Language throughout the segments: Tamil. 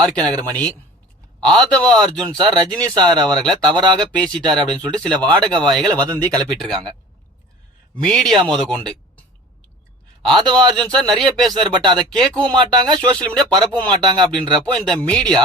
ஆர்கே நகர்மணி, ஆதவ அர்ஜுன் சார் ரஜினி சார் அவர்களை தவறாக பேசிட்டார் அப்படின்னு சொல்லிட்டு சில வாடகை வாய்கள் வதந்தி கிளப்பிட்டு இருக்காங்க. மீடியா முத கொண்டு ஆதவ அர்ஜுன் சார் நிறைய பேசினார், பட் அதை கேட்கவும் மாட்டாங்க, சோசியல் மீடியா பரப்பவும் மாட்டாங்க. அப்படின்றப்போ இந்த மீடியா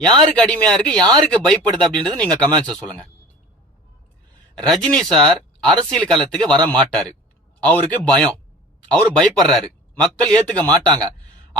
யாருக்கு அடிமையா இருக்கு, யாருக்கு பயப்படுது அப்படின்றது நீங்க கமெண்ட்ஸ் சொல்லுங்க. ரஜினி சார் அரசியல் களத்துக்கு வர மாட்டாரு, அவருக்கு பயம், அவரு பயப்படுறாரு, மக்கள் ஏத்துக்க மாட்டாங்க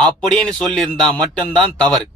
அப்படின்னு சொல்லி இருந்தா மட்டும்தான் தவறு.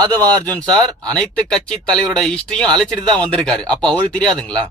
ஆதவ அர்ஜுன் சார் அனைத்து கட்சி தலைவரோட ஹிஸ்டரியும் அழைச்சிட்டு தான் வந்திருக்காரு. அப்ப அவருக்கு தெரியாதுங்களா?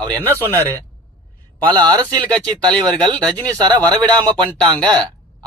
அவர் என்ன சொன்னாரு? பல அரசியல் கட்சி தலைவர்கள் ரஜினி சாரை வரவிடாம பண்ணிட்டாங்க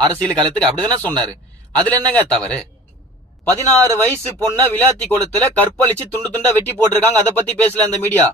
அரசியல் களத்துக்கு, அப்படிதானே சொன்னாரு. அதுல என்னங்க தவறு? 16 வயசு பொண்ண விளாத்தி குளத்துல கற்பழிச்சு துண்டு துண்டா வெட்டி போட்டிருக்காங்க, அதை பத்தி பேசல அந்த மீடியா.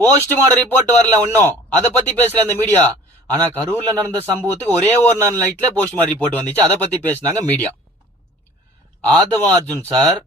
போஸ்ட்மார்டம் ரிப்போர்ட் வரல இன்னும், அதை பத்தி பேசல அந்த மீடியா. ஆனா கரூர்ல நடந்த சம்பவத்துக்கு ஒரே ஒரு நாள் நைட்ல போஸ்ட்மார்டம் ரிப்போர்ட் வந்துச்சு, அதை பத்தி பேசினாங்க மீடியா. ஆதவ அர்ஜுன் சார்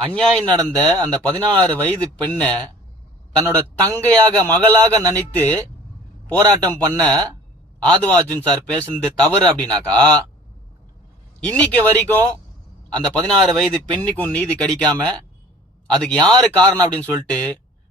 அநியாயம் நடந்த அந்த 16 வயது பெண்ணை தன்னோட தங்கையாக மகளாக நினைத்து போராட்டம் பண்ண ஆதவ அர்ஜுன் சார் பேசுனது தவறு அப்படின்னாக்கா, இன்னைக்கு வரைக்கும் அந்த 16 வயது பெண்ணுக்கும் நீதி கிடைக்காம அதுக்கு யாரு காரணம் அப்படின்னு சொல்லிட்டு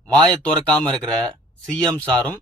வாயை துறக்காம இருக்கிற சிஎம் சாரும்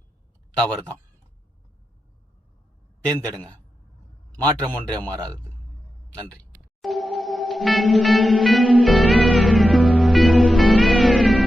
தவறு தான். தேர்ந்தெடுங்க, மாற்றம் ஒன்றே மாறாதது. நன்றி.